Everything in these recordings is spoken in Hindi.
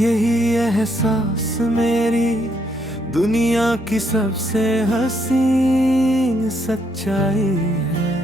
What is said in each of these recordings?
यही एहसास मेरी दुनिया की सबसे हसीन सच्चाई है।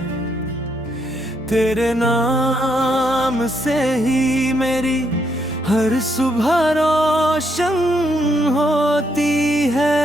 तेरे नाम से ही मेरी हर सुबह रोशन होती है।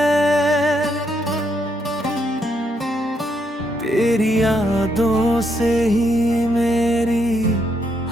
तेरी यादों से ही मेरी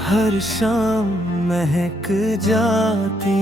हर शाम महक जाती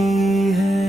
है।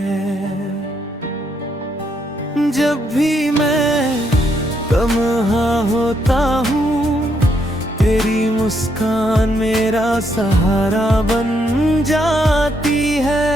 जब भी मैं तन्हा होता हूँ, तेरी मुस्कान मेरा सहारा बन जाती है।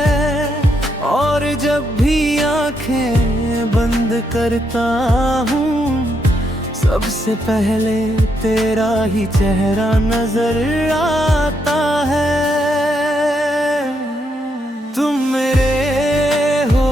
और जब भी आंखें बंद करता हूँ, सबसे पहले तेरा ही चेहरा नजर आता है। तुम मेरे हो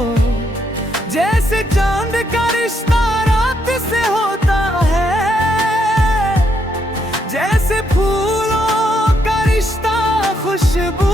जैसे चांद का रिश्ता रात से होता है, जैसे फूलों का रिश्ता खुशबू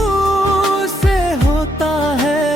से होता है,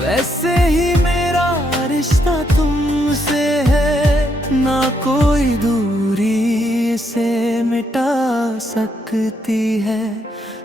वैसे ही मेरा रिश्ता तुमसे है। ना कोई दूरी से मिटा सकती है,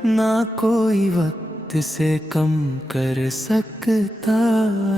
ना कोई वक्त से कम कर सकता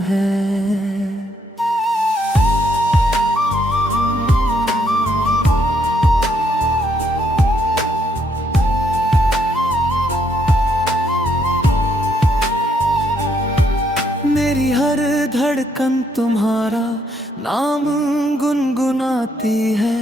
है। मेरी हर धड़कन तुम्हारा नाम गुनगुनाती है,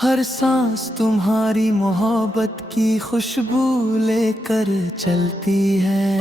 हर सांस तुम्हारी मोहब्बत की खुशबू लेकर चलती है।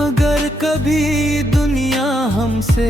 अगर कभी दुनिया हमसे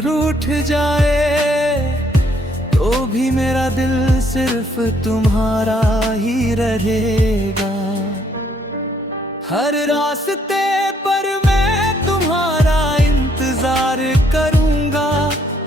रूठ जाए, तो भी मेरा दिल सिर्फ तुम्हारा ही रहेगा। हर रास्ते पर मैं तुम्हारा इंतजार करूंगा,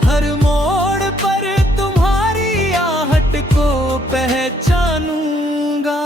हर मोड़ पर तुम्हारी आहट को पहचानूंगा।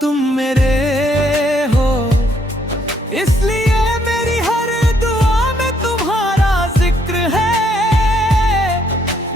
तुम मेरे हो इसलिए मेरी हर दुआ में तुम्हारा जिक्र है,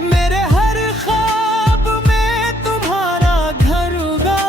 मेरे हर ख्वाब में तुम्हारा घर होगा।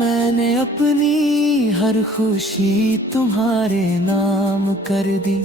मैंने अपनी हर खुशी तुम्हारे नाम कर दी,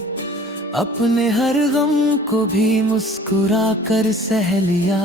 अपने हर गम को भी मुस्कुरा कर सह लिया,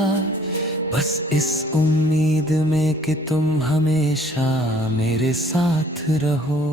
बस इस उम्मीद में कि तुम हमेशा मेरे साथ रहो।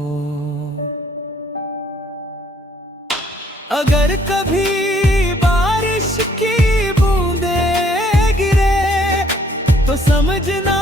अगर कभी बारिश की बूंदें गिरे, तो समझना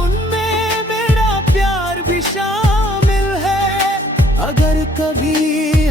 उनमें मेरा प्यार भी शामिल है। अगर कभी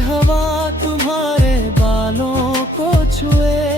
हवा तुम्हारे बालों को छुए,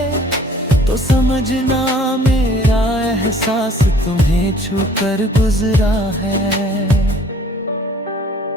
तो समझना मेरा एहसास तुम्हें छूकर गुजरा है।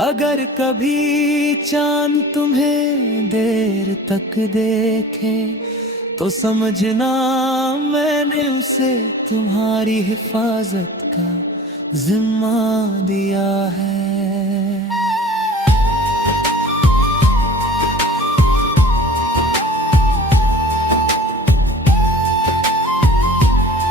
अगर कभी चांद तुम्हें देर तक देखे, तो समझना मैंने उसे तुम्हारी हिफाजत का जिम्मा दिया है।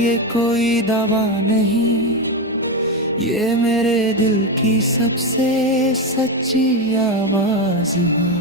ये कोई दावा नहीं, ये मेरे दिल की सबसे सच्ची आवाज है।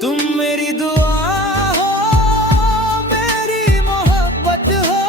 तुम मेरी दुआ हो, मेरी मोहब्बत हो,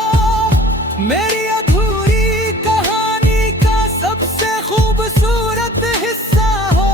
मेरी अधूरी कहानी का सबसे खूबसूरत हिस्सा हो।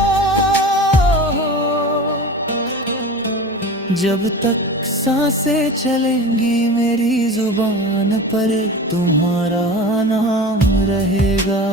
जब तक सांसें चलेंगी मेरी जुबान पर तुम्हारा नाम रहेगा,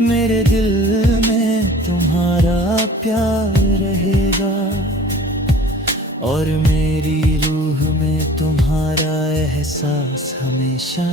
मेरे दिल में तुम्हारा प्यार रहेगा, और मेरी रूह में तुम्हारा एहसास हमेशा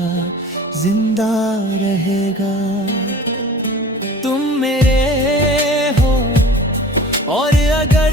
जिंदा रहेगा। तुम मेरे हो और अगर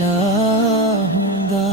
चाहूंगा,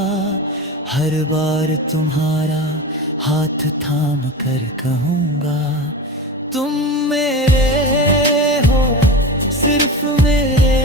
हर बार तुम्हारा हाथ थाम कर कहूंगा, तुम मेरे हो, सिर्फ मेरे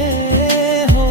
हो,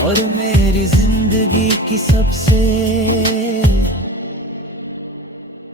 और मेरी जिंदगी की सबसे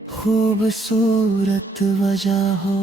खूबसूरत वजह हो।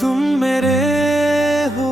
तुम मेरे हो,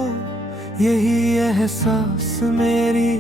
यही एहसास मेरी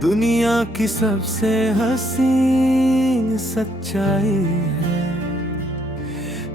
दुनिया की सबसे हसीन सच्चाई है।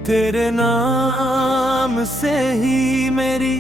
तेरे नाम से ही मेरी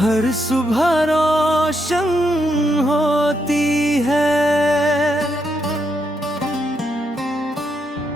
हर सुबह रोशन होती है।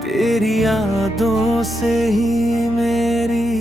तेरी यादों से ही मेरी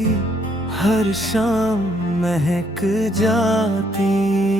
हर शाम महक जाती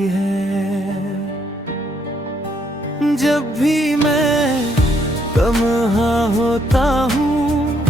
है। जब भी मैं तन्हा होता हूँ,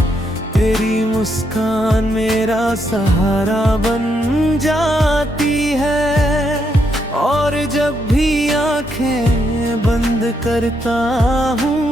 तेरी मुस्कान मेरा सहारा बन जाती है। और जब भी आंखें बंद करता हूँ,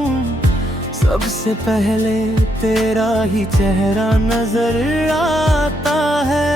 सबसे पहले तेरा ही चेहरा नजर आता है।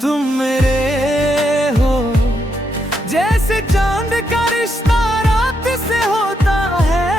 तुम मेरे हो, जैसे चांद का रिश्ता रात से होता है,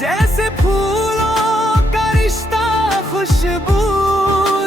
जैसे फूलों का रिश्ता खुशबू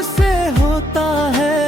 से होता है,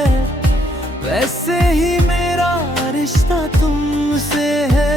वैसे ही मेरा रिश्ता तुमसे है।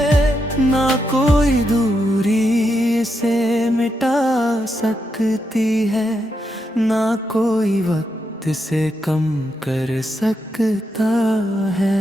ना कोई दूरी से मिटा सकती है, ना कोई वक्त से कम कर सकता है।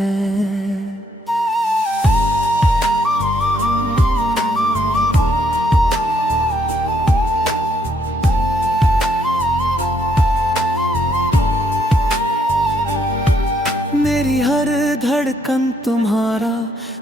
मेरी हर धड़कन तुम्हारा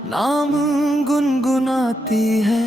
नाम गुनगुनाती है,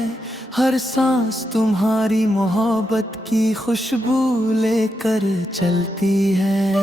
हर सांस तुम्हारी मोहब्बत की खुशबू लेकर चलती है।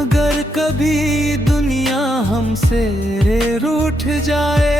अगर कभी दुनिया हमसे रूठ जाए,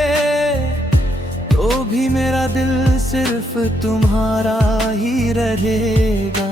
तो भी मेरा दिल सिर्फ तुम्हारा ही रहेगा।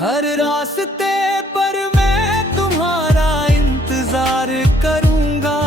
हर रास्ते पर मैं तुम्हारा इंतजार करूंगा,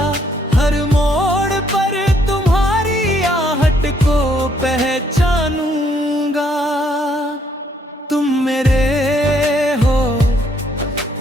हर मोड़ पर तुम्हारी आहट को पहचानूंगा। तुम मेरे हो,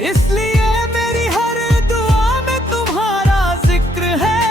इसलिए मेरी हर दुआ में तुम्हारा जिक्र है।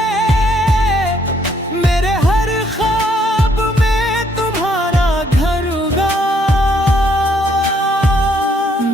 मेरे हर ख्वाब में तुम्हारा घर होगा।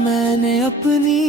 मैंने अपनी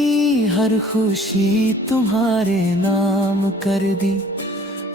हर खुशी तुम्हारे नाम कर दी,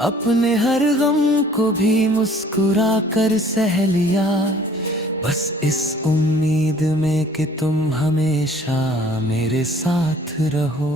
अपने हर गम को भी मुस्कुरा कर सह लिया, बस इस उम्मीद में कि तुम हमेशा मेरे साथ रहो।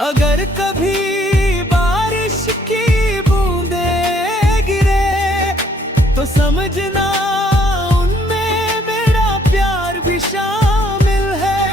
अगर कभी बारिश की बूंदें गिरे, तो समझना उनमें मेरा प्यार भी शामिल है।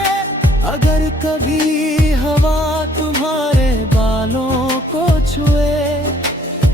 अगर कभी हवा तुम्हारे बालों को छुए,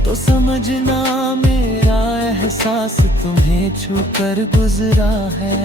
तो समझना मेरा एहसास तुम्हें छूकर गुजरा है।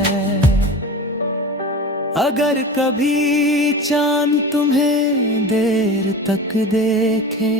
अगर कभी चांद तुम्हें देर तक देखे,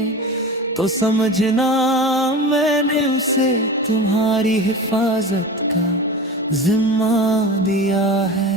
तो समझना मैंने उसे तुम्हारी हिफाजत का जिम्मा दिया है।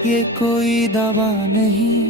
ये कोई दावा नहीं,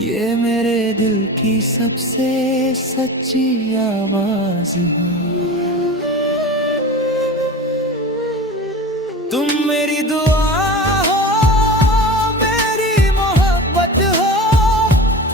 ये मेरे दिल की सबसे सच्ची आवाज है। तुम मेरी दुआ हो, मेरी मोहब्बत हो,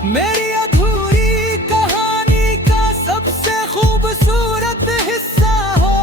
मेरी अधूरी कहानी का सबसे खूबसूरत हिस्सा हो।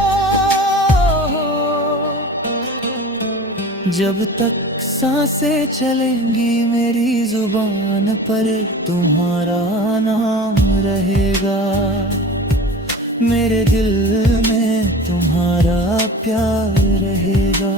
जब तक सांसें चलेंगी मेरी जुबान पर तुम्हारा नाम रहेगा, मेरे दिल में तुम्हारा प्यार रहेगा,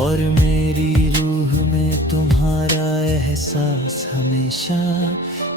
और मेरी रूह में तुम्हारा एहसास हमेशा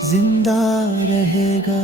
जिंदा रहेगा।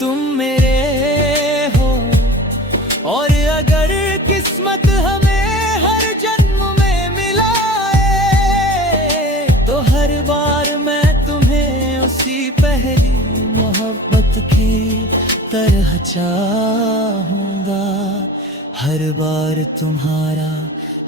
तुम मेरे हो, और अगर किस्मत हमें हर जन्म में मिलाए, तो हर बार मैं तुम्हें उसी पहली मोहब्बत की तरह चाहूंगा। हर बार तुम्हारा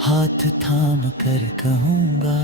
हाथ थाम कर कहूंगा,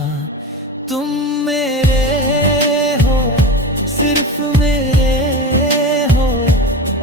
तुम मेरे हो, सिर्फ मेरे हो,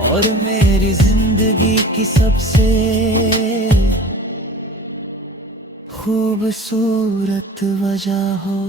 और मेरी जिंदगी की सबसे खूबसूरत वजह हो।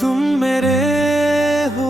तुम मेरे हो,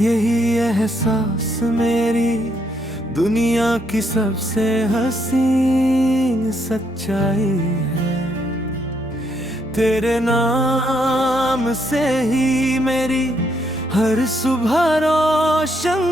यही एहसास मेरी दुनिया की सबसे हसीन सच्चाई है। तेरे नाम से ही मेरी हर सुबह रोशन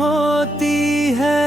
होती है।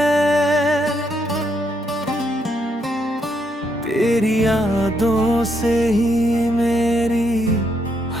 तेरी यादों से ही मेरी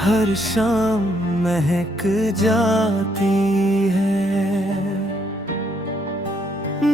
हर शाम महक जाती है।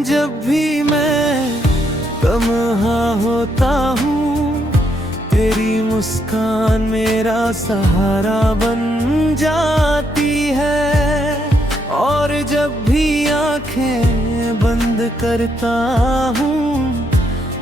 जब भी मैं तन्हा होता हूँ, तेरी मुस्कान मेरा सहारा बन जाती है, और जब भी आंखें बंद करता हूँ,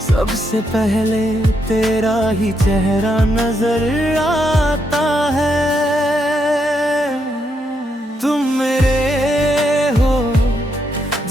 सबसे पहले तेरा ही चेहरा नजर आता है। तुम मेरे हो,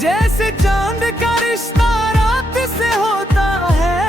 जैसे चांद का रिश्ता रात से होता है,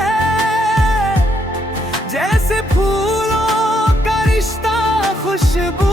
जैसे फूलों का रिश्ता खुशबू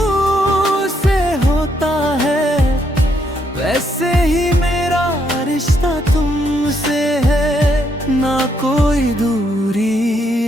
से होता है, वैसे ही मेरा रिश्ता तुमसे है। ना कोई दूरी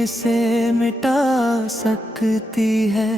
इसे मिटा सकती है,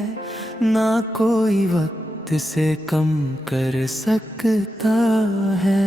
ना कोई वक्त से कम कर सकता है।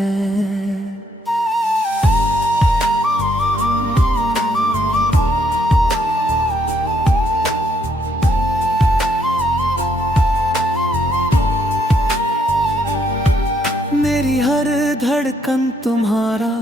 मेरी हर धड़कन तुम्हारा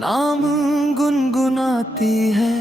नाम गुनगुनाती है,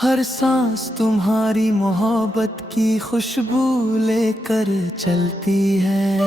हर सांस तुम्हारी मोहब्बत की खुशबू लेकर चलती है।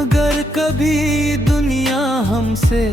अगर कभी दुनिया हमसे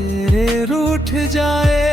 रूठ जाए,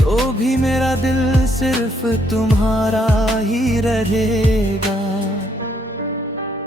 तो भी मेरा दिल सिर्फ तुम्हारा ही रहेगा।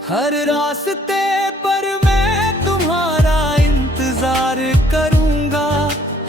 हर रास्ते पर मैं तुम्हारा इंतजार करूंगा,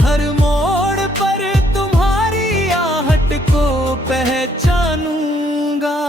हर मोड़ पर तुम्हारी आहट को पहचानूंगा।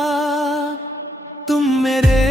तुम मेरे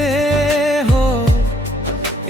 हो,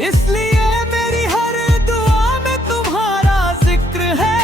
इसलिए मेरी हर दुआ में तुम्हारा जिक्र है,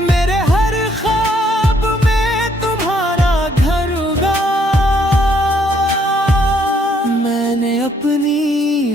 मेरे हर ख्वाब में तुम्हारा घर होगा। मैंने अपनी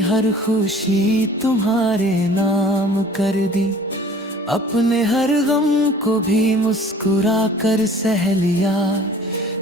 हर खुशी तुम्हारे नाम कर दी, अपने हर गम को भी मुस्कुरा कर सह लिया,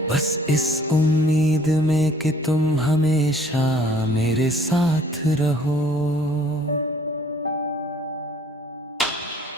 बस इस उम्मीद में कि तुम हमेशा मेरे साथ रहो।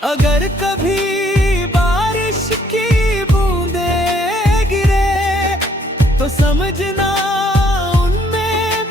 अगर कभी बारिश की बूंदें गिरे, तो समझना उनमें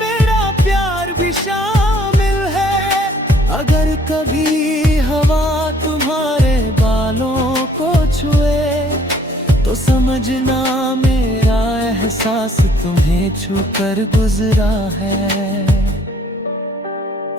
समझना मेरा एहसास तुम्हें छूकर गुजरा है।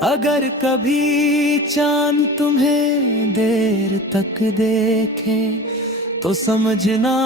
अगर कभी चांद तुम्हें देर तक देखे तो समझना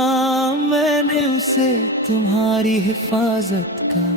मैंने उसे तुम्हारी हिफाजत का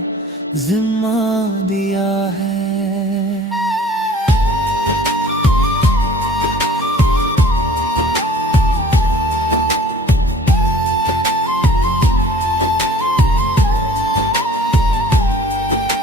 जिम्मा दिया है।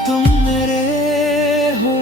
तुम मेरे हो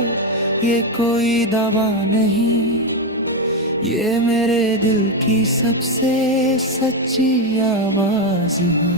ये कोई दावा नहीं, ये मेरे दिल की सबसे सच्ची आवाज है।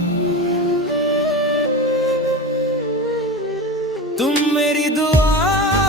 तुम मेरी दुआ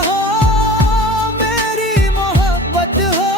हो, मेरी मोहब्बत हो,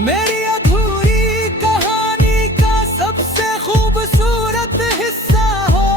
मेरी अधूरी कहानी का सबसे खूबसूरत हिस्सा हो।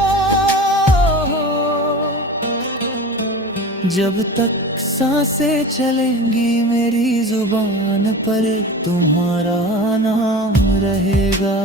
जब तक सांसें चलेंगी मेरी जुबान पर तुम्हारा नाम रहेगा।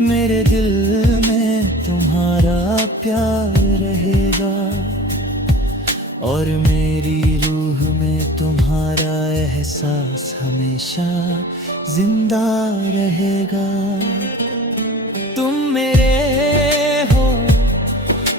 मेरे दिल में तुम्हारा प्यार रहेगा और मेरी रूह में तुम्हारा एहसास हमेशा जिंदा रहेगा। तुम मेरे हो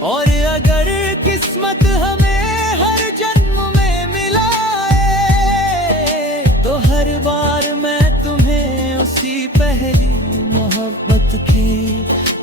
और अगर किस्मत हमें हर जन्म में मिलाए तो हर बार मैं तुम्हें उसी पहली मोहब्बत की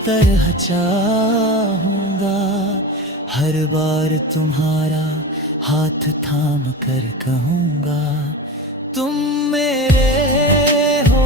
तरह चाहूंगा। हर बार तुम्हारा हाथ थाम कर कहूंगा तुम मेरे हो,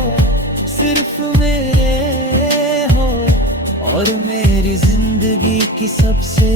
सिर्फ मेरे हो और मेरी जिंदगी की सबसे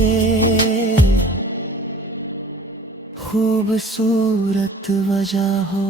खूबसूरत वजह हो।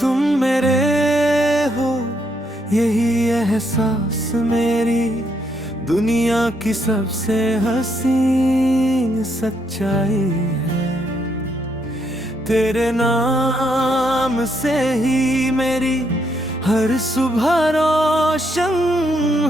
तुम मेरे हो यही एहसास मेरी दुनिया की सबसे हसीन सच्चाई है। तेरे नाम से ही मेरी हर सुबह रोशन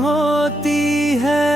होती है।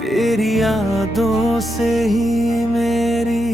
तेरी यादों से ही मेरी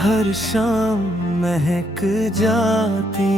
हर शाम महक जाती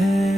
है।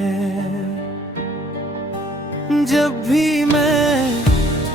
जब भी मैं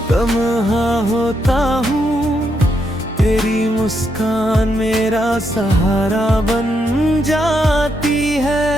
तन्हा होता हूँ तेरी मुस्कान मेरा सहारा बन जाती है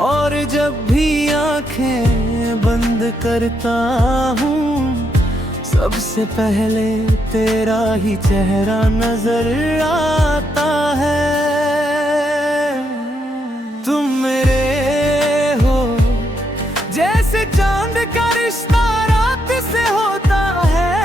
और जब भी आंखें बंद करता हूँ सबसे पहले तेरा ही चेहरा नजर आता है। तुम मेरे हो जैसे चांद का रिश्ता रात से होता है,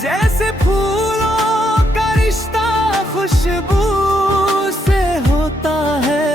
जैसे फूलों का रिश्ता खुशबू से होता है,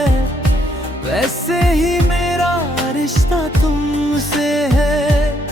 वैसे ही मेरा रिश्ता तुमसे है।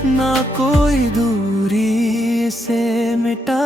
ना कोई दूरी इसे मिटा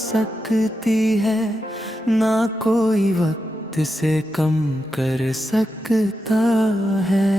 सकती है, ना कोई वक्त से कम कर सकता है।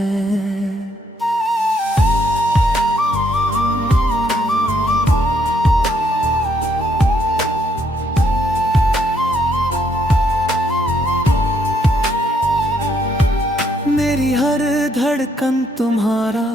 मेरी हर धड़कन तुम्हारा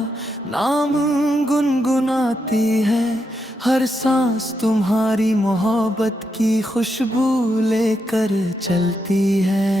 नाम गुनगुनाती है, हर सांस तुम्हारी मोहब्बत की खुशबू लेकर चलती है।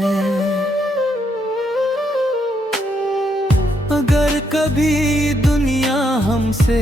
अगर कभी दुनिया हमसे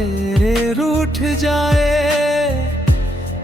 रूठ जाए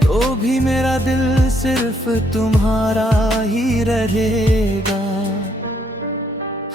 तो भी मेरा दिल सिर्फ तुम्हारा ही रहेगा।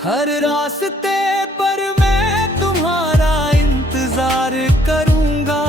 हर रास्ते पर मैं तुम्हारा इंतजार करूंगा,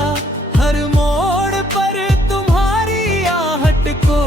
हर मोड़ पर तुम्हारी आहट को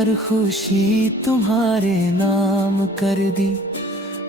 हर खुशी तुम्हारे नाम कर दी,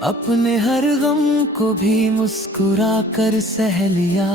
अपने हर गम को भी मुस्कुरा कर सह लिया,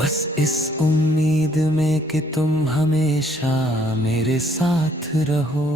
बस इस उम्मीद में कि तुम हमेशा मेरे साथ रहो।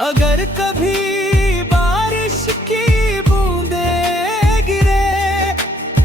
अगर कभी बारिश की बूंदें गिरे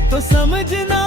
तो समझना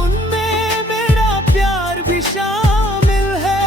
उनमें मेरा प्यार भी शामिल है।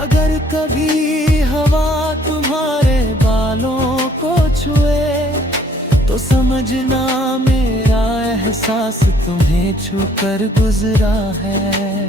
अगर कभी हवा तुम्हारे बालों को छुए तो समझना मेरा एहसास तुम्हें छूकर गुजरा है।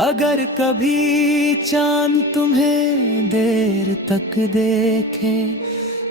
अगर कभी चांद तुम्हें देर तक देखे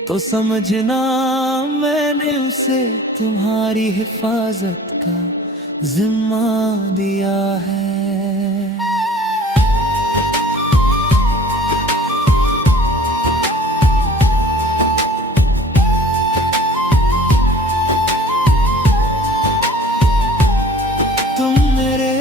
तो समझना मैंने उसे तुम्हारी हिफाजत का जिम्मा दिया है। तुम मेरे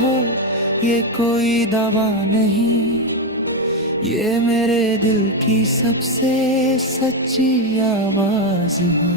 हो ये कोई दावा नहीं, ये मेरे दिल की सबसे सच्ची आवाज हो।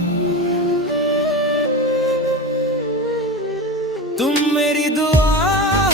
तुम मेरी दुआ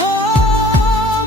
हो,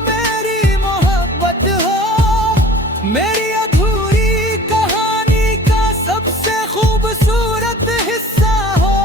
मेरी मोहब्बत हो, मेरी अधूरी कहानी का सबसे खूबसूरत हिस्सा हो।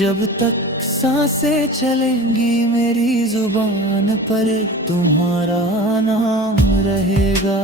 जब तक सांसें चलेंगी मेरी जुबान पर तुम्हारा नाम रहेगा,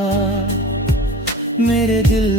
मेरे दिल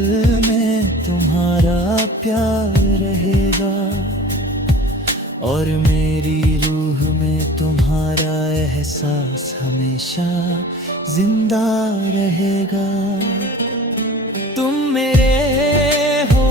में तुम्हारा प्यार रहेगा और मेरी रूह में तुम्हारा एहसास हमेशा जिंदा रहेगा। तुम मेरे हो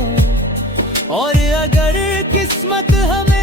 और अगर किस्मत हमें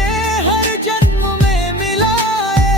हर जन्म में मिलाए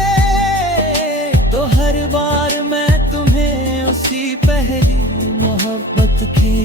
तो हर बार मैं तुम्हें उसी पहली मोहब्बत की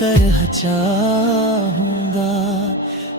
तरह चाहूंगा।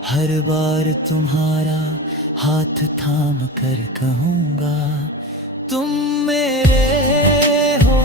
हर बार तुम्हारा हाथ थाम कर कहूंगा, तुम मेरे हो,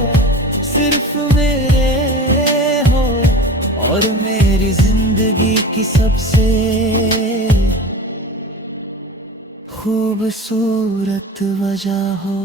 सिर्फ मेरे हो और मेरी जिंदगी की सबसे खूबसूरत वजह हो।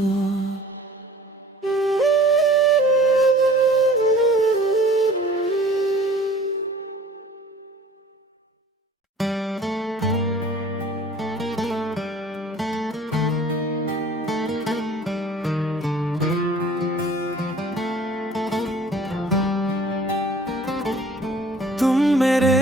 तुम मेरे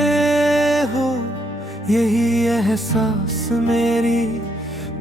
हो, यही एहसास मेरी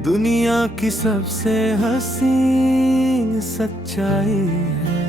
दुनिया की सबसे हसीन सच्चाई है।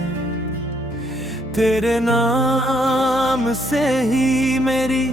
तेरे नाम से ही मेरी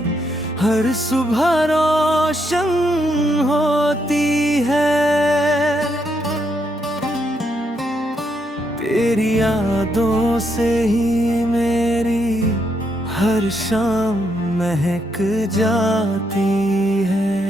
हर सुबह रोशन होती है। तेरी यादों से ही मेरी हर शाम महक जाती है।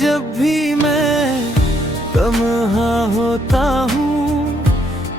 जब भी मैं तन्हा होता हूँ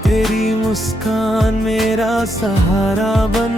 तेरी मुस्कान मेरा सहारा बन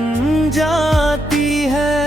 जाती है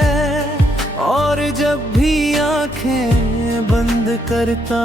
और जब भी आंखें बंद करता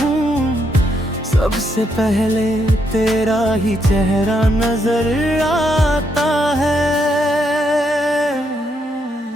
हूँ सबसे पहले तेरा ही चेहरा नजर आता है।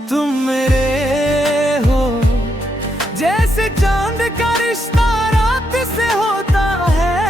तुम मेरे हो जैसे चांद का रिश्ता रात से होता है,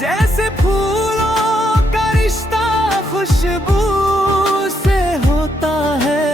जैसे फूलों का रिश्ता खुशबू से होता है,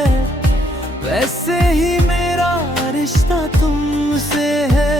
वैसे ही मेरा रिश्ता तुमसे है।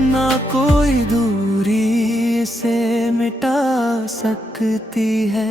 ना कोई दूरी से मिटा सकती है,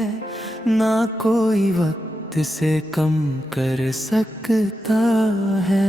ना कोई वक्त से कम कर सकता है।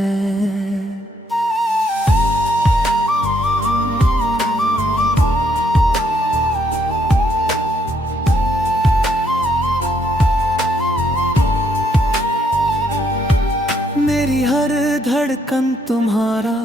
मेरी हर धड़कन तुम्हारा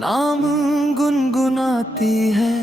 नाम गुनगुनाती है,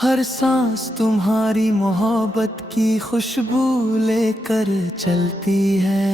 हर सांस तुम्हारी मोहब्बत की खुशबू लेकर चलती है।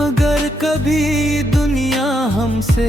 अगर कभी दुनिया हमसे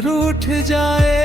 रूठ जाए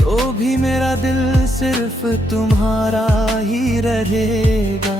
तो भी मेरा दिल सिर्फ तुम्हारा ही रहेगा।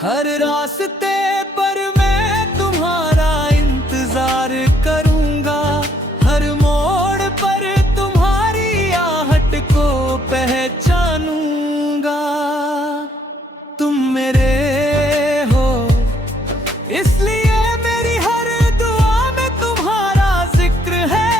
हर रास्ते पर मैं तुम्हारा इंतजार करूंगा, हर मोड़ पर तुम्हारी आहट को पहचानूंगा। तुम मेरे हो इसलिए मेरी हर दुआ में तुम्हारा जिक्र है,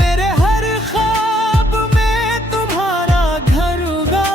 मेरे हर ख्वाब में तुम्हारा घर होगा।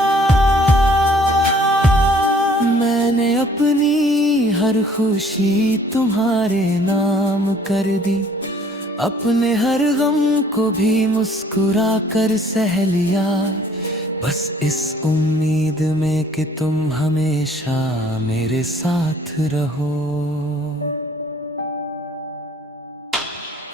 मैंने अपनी हर खुशी तुम्हारे नाम कर दी, अपने हर गम को भी मुस्कुरा कर सह लिया, बस इस उम्मीद में कि तुम हमेशा मेरे साथ रहो।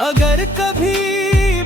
अगर कभी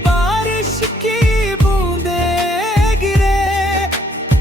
बारिश की बूंदें गिरे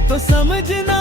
तो समझना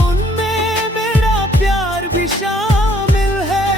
उनमें मेरा प्यार भी शामिल है।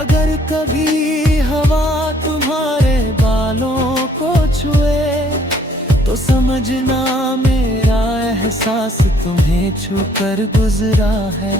अगर कभी हवा तुम्हारे बालों को छुए तो समझना मेरा एहसास तुम्हें छूकर गुजरा है।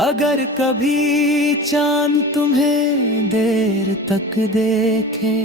अगर कभी चांद तुम्हें देर तक देखे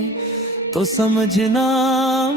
तो समझना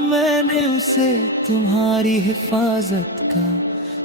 मैंने उसे तुम्हारी हिफाजत का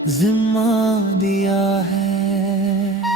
जिम्मा दिया है।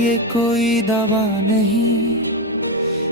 ये कोई दावा नहीं,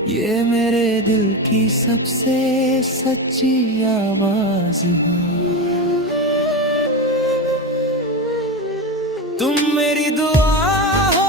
ये मेरे दिल की सबसे सच्ची आवाज है। तुम मेरी दुआ हो,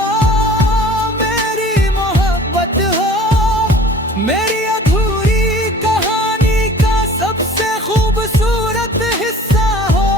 मेरी मोहब्बत हो, मेरी अधूरी कहानी का सबसे खूबसूरत हिस्सा हो।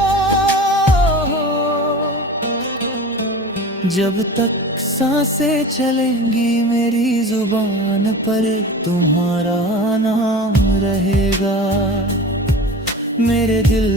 जब तक सांसें चलेंगी मेरी जुबान पर तुम्हारा नाम रहेगा, मेरे दिल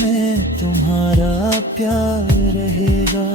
में तुम्हारा प्यार रहेगा,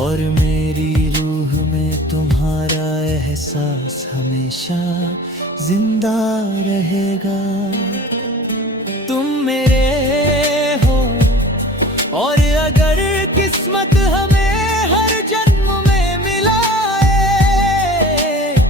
और मेरी रूह में तुम्हारा एहसास हमेशा जिंदा रहेगा। तुम मेरे हो और अगर किस्मत हमें हर जन्म में मिलाए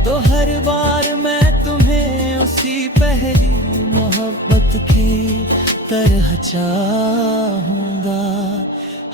तो हर बार मैं तुम्हें उसी पहली मोहब्बत की तरह चाहूंगा।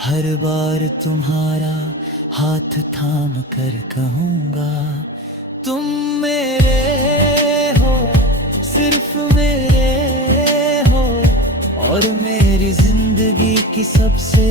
हर बार तुम्हारा हाथ थाम कर कहूंगा, तुम मेरे हो, सिर्फ मेरे हो, और मेरी जिंदगी की सबसे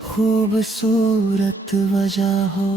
खूबसूरत वजह हो।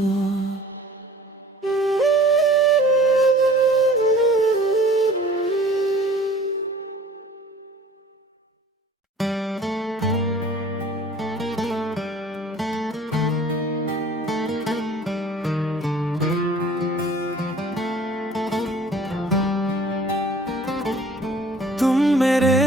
तुम मेरे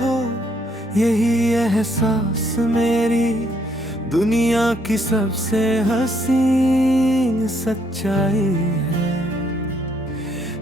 हो, यही एहसास मेरी दुनिया की सबसे हसीन सच्चाई है।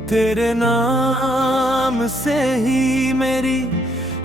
तेरे नाम से ही मेरी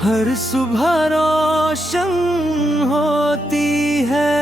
हर सुबह रोशन होती है।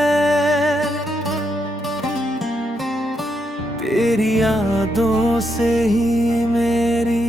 तेरी यादों से ही मेरी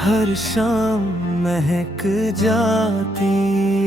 हर शाम महक जाती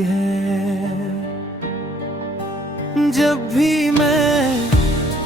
है। जब भी मैं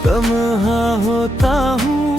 तन्हा होता हूँ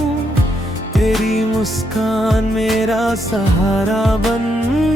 तेरी मुस्कान मेरा सहारा बन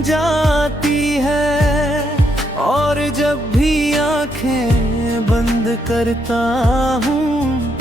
जाती है, और जब आंखें बंद करता हूँ,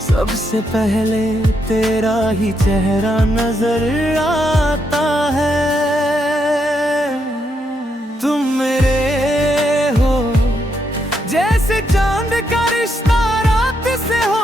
सबसे पहले तेरा ही चेहरा नजर आता है। तुम मेरे हो जैसे चांद का रिश्ता रात से हो